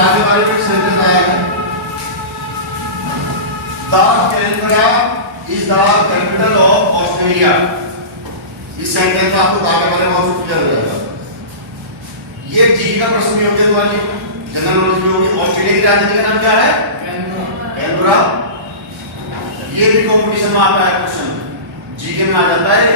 दा के बारे में सेंटेंस आया है, the Canberra is the capital of Australia. इस सेंटेंस में आपको दा के बारे में और क्लियर हो जाएगा। ये जी का प्रश्न भी हो गया तुम्हारी जनरल नॉलेज में होगी। ऑस्ट्रेलिया की राजधानी का नाम क्या है? कैनबरा। ये भी कंपटीशन में आता है क्वेश्चन, जीके में आ जाता है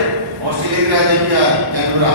ऑस्ट्रेलिया की राजधानी क्या है? कैनबरा।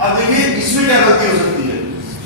अब देखिए इसमें क्या गलती हो सकती है,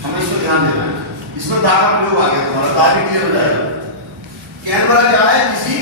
हमें इसको ध्यान देना है। इसमें दा का प्रयोग आ गया तुम्हारा, दा भी क्लियर हो जाएगा। कैनबरा क्या है? किसी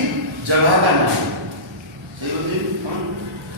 जगह का नाम। सही बोलती है?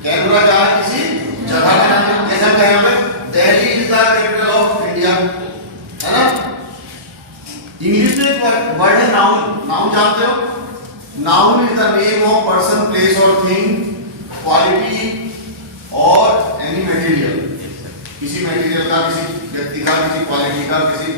कैनबरा क्या है? किसी जगह का नाम। जैसे हम कहें हमें Delhi is the capital of India, है ना? इंग्लिश में एक वर्ड है नाउन। नाउन जानते हो? Noun is the name of person, place और थिंग, क्वालिटी और एनी मटेरियल। किसी मटेरियल का, किसी व्यक्ति का, किसी क्वालिटी का, किसी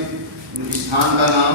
स्थान का नाम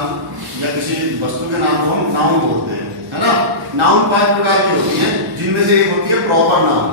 या किसी वस्तु के नाम को हम नाउन बोलते हैं, है ना? नाउन 5 प्रकार की होती हैं, जिनमें से एक होती है प्रॉपर नाउन।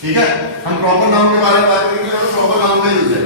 ठीक है, हम प्रॉपर नाउन के बारे में बात करेंगे और प्रॉपर नाउन का यूज है।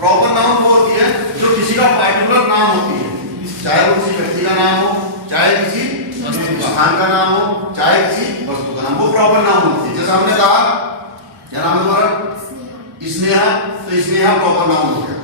प्रॉपर नाउन वो होती है जो किसी का पार्टिकुलर नाम होती है, चाहे वो किसी व्यक्ति का नाम हो, चाहे किसी स्थान का नाम हो, चाहे किसी वस्तु का नाम, वो प्रॉपर नाउन होती है। जैसे हमने कहा क्या नाम है तुम्हारा? स्नेहा, तो स्नेहा प्रॉपर नाउन हो गया।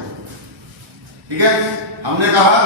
ठीक है, हमने कहा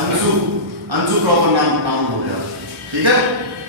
अंशु, अंशु प्रॉपर नाउन हो गया। ठीक है,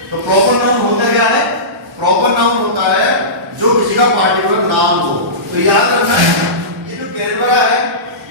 तो प्रॉपर नाउन होता क्या है? प्रॉपर नाउन होता है जो किसी का पार्टिकुलर नाम हो। तो याद रखना है ये जो कैनबरा है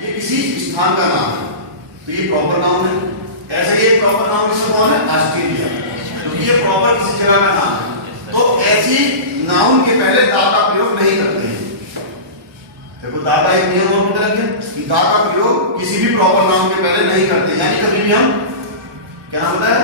ये किसी स्थान का नाम है, तो ये प्रॉपर नाउन है। ऐसे ही प्रॉपर नाउन किसका कौन है? ऑस्ट्रेलिया, क्योंकि ये प्रॉपर किसी जगह का नाम है। तो ऐसी नाउन के पहले दा का प्रयोग नहीं करते हैं। देखो दा का एक नियम और पता रखें कि दा का प्रयोग किसी भी प्रॉपर नाउन के पहले नहीं करते, यानी कभी भी हम क्या नाम होता है?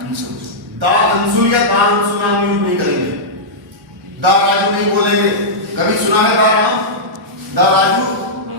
अंशु। दा अंशु या दा अंशु नाम यूज नहीं करेंगे। दा राजू नहीं बोलेंगे। कभी सुना है दा नाम? दा राजू,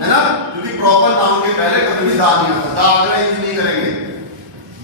है ना? क्योंकि प्रॉपर नाउन के पहले कभी भी दा नहीं आता। दा अगर यूज नहीं करेंगे।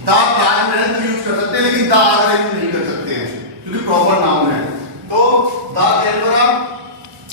दा बाद में तो यूज कर सकते हैं, लेकिन दा अगर यूज नहीं कर सकते हैं क्योंकि प्रॉपर नाउन है। तो दा कैनबरा,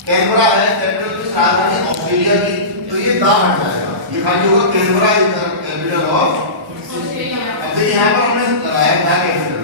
कैनबरा है कैपिटल की राजधानी ऑस्ट्रेलिया की, तो ये दा हट जाएगा, ये खाली होगा Canberra is the capital of Australia. अब देखिए यहां पर हमने लगाया दा कैपिटल,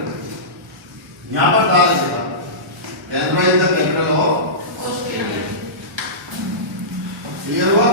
यहां पर दा लिखा, Canberra is the capital of Australia. Clear हुआ?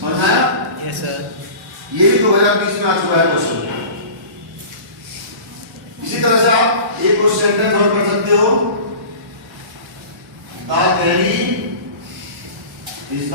समझ आया? Yes sir. ये भी 2020 में आ चुका है क्वेश्चन। इसी तरह से आप एक और सेंटेंस और कर सकते हो, the Delhi is the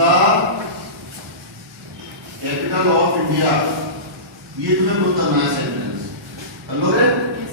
capital of India. ये तुम्हें खुद करना है सेंटेंस, कर लोगे?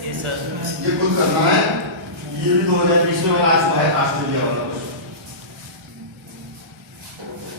Yes sir. ये खुद करना है। ये भी 2020 में आ चुका है ऑस्ट्रेलिया वाला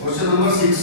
question number 6।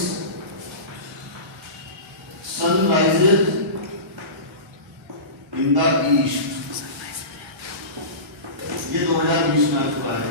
Sun rises in the east, ये 2020 में आ चुका है।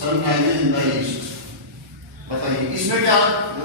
Sun rises in the east, बताइए इसमें क्या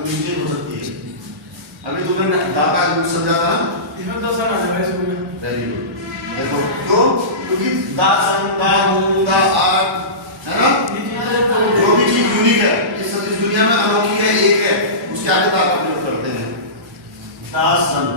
मिस्टेक हो सकती है? अभी तुमने दा का यूज समझा था ना? इसमें तो सर आ जाएगा इसमें। Very good. देखो तो क्योंकि दा सन, दा मून, दा आर्ट, है ना? जो भी चीज यूनिक है इस दुनिया में, अनोखी है, एक है, उसके आगे दा का प्रयोग करते हैं। The sun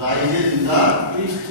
rises in the east.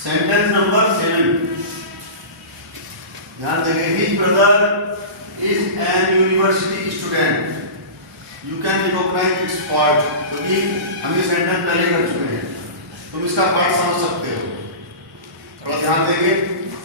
Sentence number 7, ध्यान देंगे। His brother is an university student, you can recognise its part, क्योंकि हम ये सेंटेंस पहले कर चुके हैं, तुम इसका पार्ट समझ सकते हो। थोड़ा ध्यान देंगे।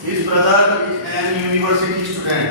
His brother is an university student,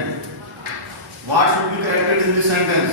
what should be corrected in this sentence?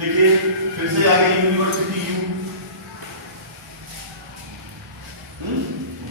देखिए फिर से आगे यूनिवर्सिटी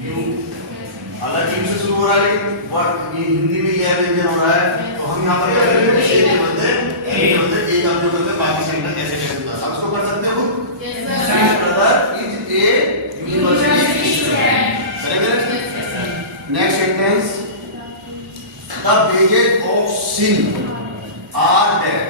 यू, हालांकि यू से शुरू हो रहा है, वर्ड ये हिंदी में यह व्यंजन हो रहा है, तो हम यहाँ पर क्या करेंगे? ए के बदले एक हम जो करते हैं, बाकी सेंटेंस ऐसे कैसे आप इसको कर सकते हो? Yes sir. Brother is a university student. Correct? Next sentence, the wages of sin are dead.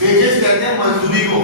Wages कहते हैं मजदूरी को,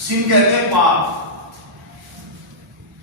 सिन कहते हैं पाप।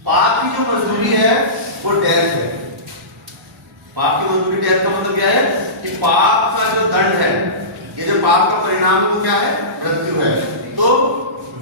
पाप की जो मजदूरी है वो डेथ है। पाप की मजबूरी डेथ का मतलब क्या है कि पाप का जो दंड है, ये जो पाप का परिणाम वो क्या है, मृत्यु है। तो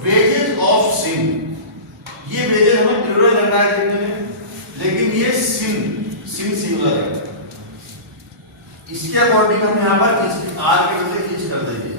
वेजेस ऑफ सिन, ये वेजेस हमें प्लूरल लग रहा है देखने में, लेकिन ये सिन सिंगुलर है। इसके अकॉर्डिंग हम यहाँ पर आर के बदले इज कर देंगे,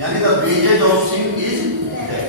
यानी the wages of sin is death.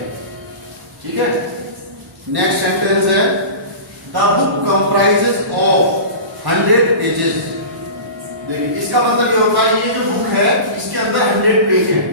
ठीक है। नेक्स्ट सेंटेंस है the book comprises of 100 pages. देखिए इसका मतलब ये होता है ये जो बुक है इसके अंदर 100 पेज हैं,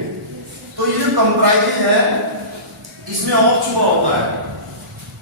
तो ये जो कंप्राइजेस है इसमें ऑफ छुपा होता है।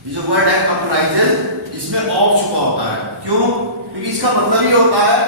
ये जो वर्ड है कंप्राइजेस, इसमें ऑफ छुपा होता है। क्यों? क्योंकि इसका मतलब ये होता है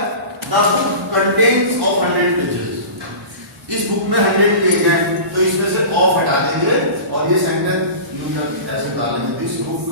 the book contains of 100 pages. इस बुक में 100 पेज हैं, तो इसमें से ऑफ हटा देंगे और ये सेंटेंस यूज करके ऐसे डालेंगे, this book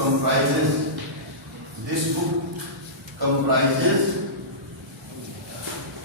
comprises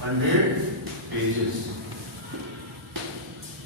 100 pages।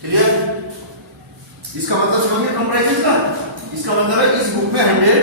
Clear? इसका मतलब समझिए कंप्राइजेस का, इसका मतलब है इस बुक में 100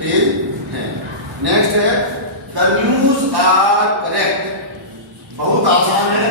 पेज हैं। नेक्स्ट है द न्यूज आर करेक्ट। बहुत आसान है।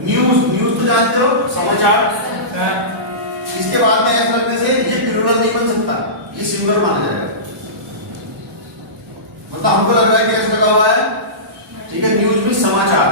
न्यूज तो जानते हो, समाचार। इसके बाद में ऐसा लगने से ये प्लूरल नहीं बन सकता, ये सिंगुलर माना जाएगा। मतलब हमको लग रहा है कि ऐसा लगा हुआ है, ठीक है, न्यूज में समाचार,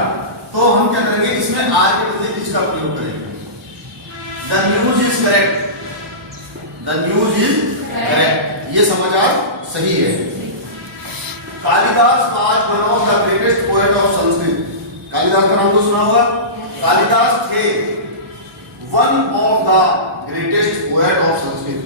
तो हम क्या करेंगे इसमें आर के बदले किसका प्रयोग करेंगे। The news is correct, the news is correct, ये समाचार सही है। Kalidas was one of the greatest poet of Sanskrit. Kalidas का नाम तो सुना होगा। कालिदास थे one of the greatest poet of Sanskrit.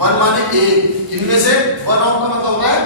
One माने एक, इनमें से, वन ऑफ का मतलब होता है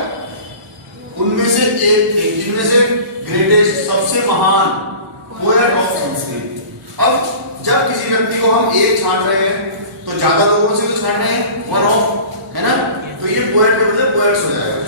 उनमें से एक थे, जिनमें से ग्रेटेस्ट सबसे महान पोएट ऑफ संस्कृत। अब जब किसी व्यक्ति को हम एक छांट रहे हैं तो ज्यादा लोगों से तो छांट रहे हैं, वन ऑफ, है ना, तो ये पोएट के बदले पोएट्स हो जाएगा।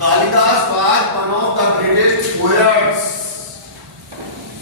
Kalidas was one of the greatest poets.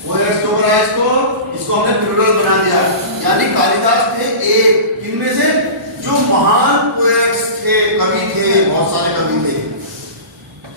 Poets तो बोला इसको हमने प्लूरल बना दिया, यानी कालिदास थे एक, इनमें से जो महान पोएट्स थे, कवि थे, बहुत सारे कवि थे,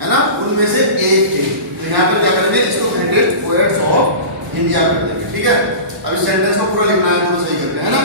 है ना, उनमें से एक थे। तो यहाँ पर क्या करेंगे, इसको ग्रेटेस्ट पोएट्स ऑफ इंडिया कर देंगे। ठीक है। अब इस सेंटेंस को पूरा लिखना है, तो सही करते हैं ना।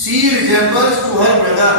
She resembles to her brother.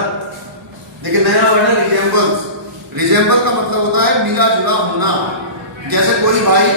देखिए नया वर्ड है रिजेंबल्स। रिजेंबल का मतलब होता है मिला जुला होना। जैसे कोई भाई,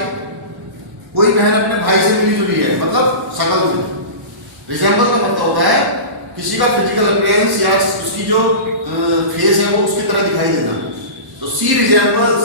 कोई बहन अपने भाई से मिली जुली है, मतलब शकल में। रिजेंबल का मतलब होता है किसी का फिजिकल अपीयरेंस या उसकी जो फेस है वो उसकी तरह दिखाई देना। तो सी रिजेंबल्स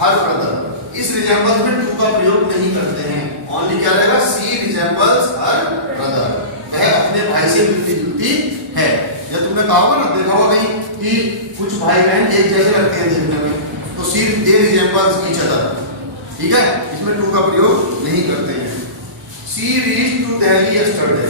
हर ब्रदर। इस रिजेंबल्स में टू का प्रयोग नहीं करते हैं, ओनली क्या रहेगा, सी रिजेंबल्स हर ब्रदर। वह अपने भाई से मिलती जुलती है। या तुमने कहा होगा ना, देखा होगा कहीं कि कुछ भाई बहन एक जैसे लगते हैं देखने में, तो see they resembles each other. ठीक है, इसमें टू का प्रयोग नहीं करते हैं। She reached to Delhi yesterday.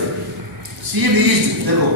She reached, देखो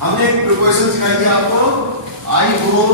हमने एक प्रिपोजिशन सिखाई थी आपको, आई गो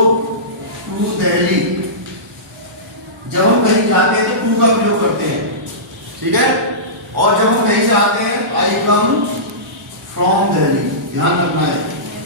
टू दिल्ली। जब हम कहीं जाते हैं तो टू का प्रयोग करते हैं, ठीक है। और जब हम कहीं से आते हैं, आई कम फ्रॉम दिल्ली। ध्यान रखना है,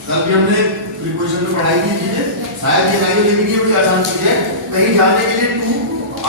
कल भी हमने प्रिपोजिशन में पढ़ाई की चीजें, शायद ये नहीं, लेकिन ये कुछ आसान चीज है। कहीं जाने के लिए to,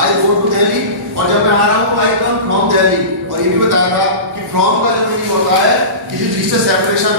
I go to Delhi, और जब मैं आ रहा हूँ आई कम फ्रॉम दिल्ली। और ये भी बताया था कि फ्रॉम का जो मीनिंग होता है किसी चीज से सेपरेशन,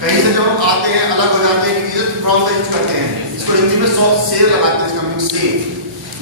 कहीं से जब हम आते हैं अलग हो जाते हैं, किसी से फ्रॉम का यूज करते हैं। इसको हिंदी में से लगाते हैं, इसका मीनिंग से।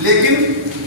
लेकिन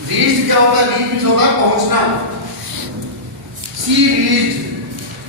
रीच्ड क्या होता है, रीच होता है पहुंचना। सी रीच्ड,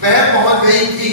वह पहुंच गई थी।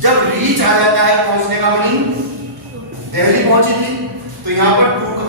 जब रीच आ जाता है पहुंचने का मीनिंग, दिल्ली पहुंची थी, तो यहाँ पर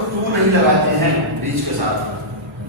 टू नहीं लगाते हैं रीच के साथ।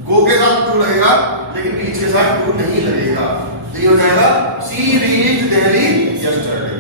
गो के साथ टू लगेगा, लेकिन रीच के साथ टू नहीं लगेगा। तो ये हो जाएगा she reached Delhi yesterday.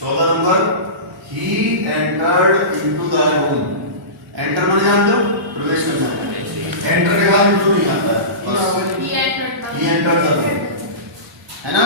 14 number, he entered into the room। Enter माने जानते हो, प्रवेश करना है। एंटर के बाद इंटू नहीं आता है, बस he entered the room, है ना।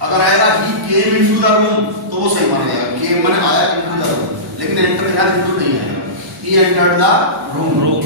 अगर आएगा he came into the room तो वो सही माना जाएगा, came माने आया into the room, लेकिन एंटर के बाद इंटू नहीं आएगा। he entered the room।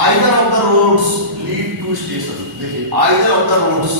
either of the roads lead to station। देखिए either of the roads,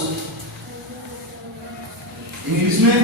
English में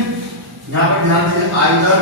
यहां पर ध्यान दीजिए, either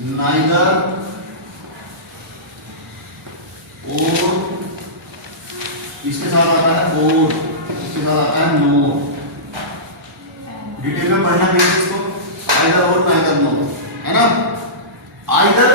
नाइदर और, इसके साथ आता है और, इसके साथ आता है नो। डिटेल में पढ़ना है इसको, आइदर और नाइदर नो, है ना। आइदर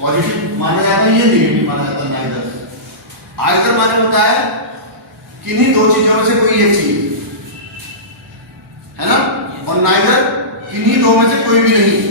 पॉजिटिव माना जाता है, ये नेगेटिव माना जाता है नाइदर। आइदर माने होता है किन्हीं दो चीजों में से कोई एक चीज, है ना, और नाइदर किन्हीं दो में से कोई भी नहीं।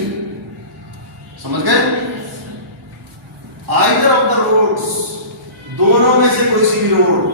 समझ गए? आइदर ऑफ द रोड्स, दोनों में से कोई सी भी रोड,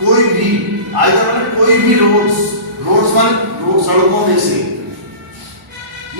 कोई भी, आइदर माने कोई भी रोड्स, रोड्स माने रोड, सड़कों में से।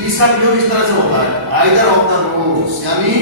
इसका प्रयोग इस तरह से होता है, आइदर ऑफ द रोड्स, यानी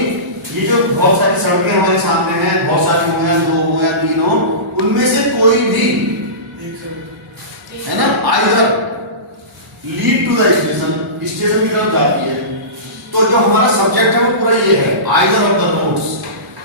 ये जो बहुत सारी सड़कें हमारे सामने हैं, बहुत सारी हो या दो हो या तीन हो, उनमें से कोई भी, है ना, either lead to the station, station की तरफ जाती है। तो जो हमारा सब्जेक्ट है वो पूरा ये है, आइदर ऑफ द रोड्स।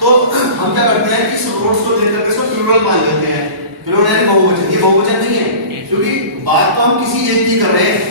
तो हम क्या करते हैं कि इस रोड्स को लेकर के इसको प्लूरल मान लेते हैं। प्लूरल यानी बहुवचन, ये बहुवचन नहीं है, क्योंकि बात तो हम किसी एक की कर रहे हैं।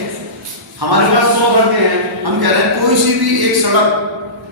हमारे पास 100 सड़कें हैं, हम कह रहे हैं कोई सी भी एक सड़क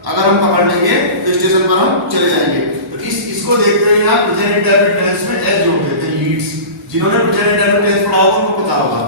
अगर हम पकड़ लेंगे तो स्टेशन पर हम चले जाएंगे। तो इसको देखते हुए यहाँ प्रेजेंट इंडेफिनिट टेंस में एस जोड़ देते हैं, लीड्स। जिन्होंने प्रेजेंट इंडेफिनिट टेंस पढ़ा होगा उनको पता होगा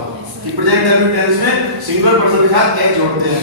कि प्रेजेंट इंडेफिनिट टेंस में सिंगल पर्सन के साथ एस जोड़ते हैं,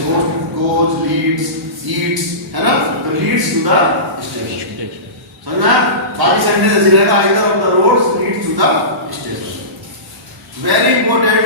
गोज, लीड्स, ईट्स, है ना। तो लीड्स टू द स्टेशन, समझना। बाकी सेंटेंस ऐसे रहेगा, either of the roads leads to the station. Very important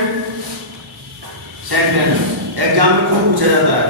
sentence, exam में खूब पूछा जाता है।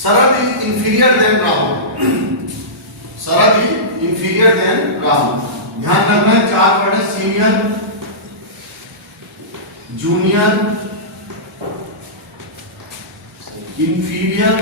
Sharad is inferior than Rahul, Sharad is inferior than Rahul. ध्यान रखना है, 4 वर्ड है, सीनियर, जूनियर, इंफीरियर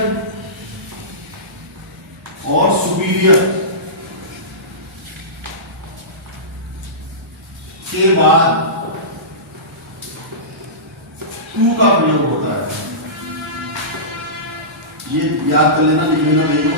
और सुपीरियर के बाद टू का प्रयोग होता है। ये याद कर लेना, लिख लेना, नहीं हो,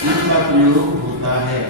टू का प्रयोग होता है।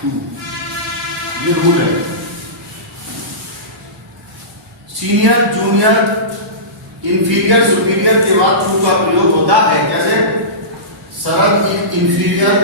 टू, ये रूल है। सीनियर, जूनियर, इंफीरियर, सुपीरियर के बाद टू का प्रयोग होता है। कैसे? Sharad is inferior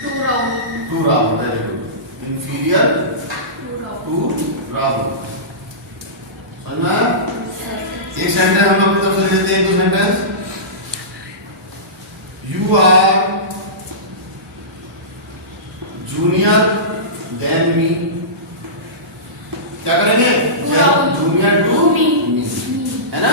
to Rahul, very good, inferior to Rahul. समझ में आया? एक सेंटेंस हम अपनी तरफ से लेते हैं, दो sentence. You are junior than me, क्या करेंगे? जूनियर टू मी, है ना।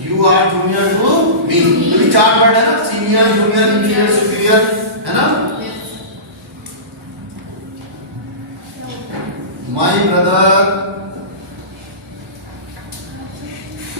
You are junior to me, ये 4 वर्ड है ना, सीनियर, जूनियर, इंफीरियर, सुपीरियर, है ना। My brother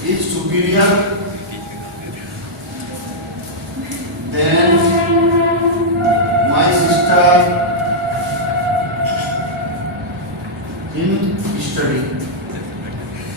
is superior than my sister in study।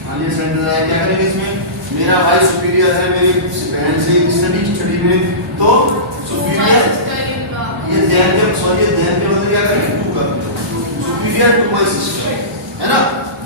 आगे सेंटेंस आया, क्या करेंगे इसमें? मेरा भाई सुपीरियर है मेरी बहन से स्टडी में, तो सुपीरियर, ये देन के, सॉरी, देन के बदले क्या करेंगे? टू कर, सुपीरियर टू माय सिस्टर, है ना।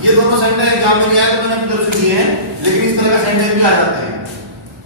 ये दोनों सेंटेंस एग्जाम में नहीं आए तो मैंने अपनी तरफ से दिए हैं, लेकिन इस तरह का सेंटेंस भी आ जाते हैं।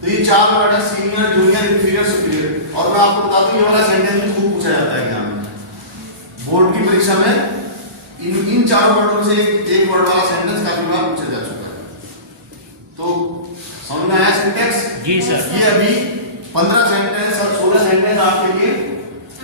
तो ये 4 वर्ड है, सीनियर, जूनियर, इंफीरियर, सुपीरियर। और मैं आपको बता दूं, ये वाला सेंटेंस भी खूब पूछा जाता है एग्जाम में, बोर्ड की परीक्षा में। इन 4 वर्डों से एक वर्ड वाला सेंटेंस काफी बार पूछा जा चुका है। तो समझ में आया सिंटैक्स? जी सर। ये अभी 15 सेंटेंस और 16 सेंटेंस आपके लिए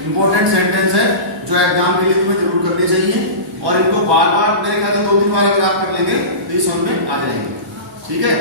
इंपॉर्टेंट सेंटेंस है, जो एग्जाम के लिए तुम्हें जरूर करने चाहिए। और इनको बार बार, मेरे ख्याल से 2-3 बार अगर आप कर लेंगे तो ये समझ में आ जाएंगे, ठीक है।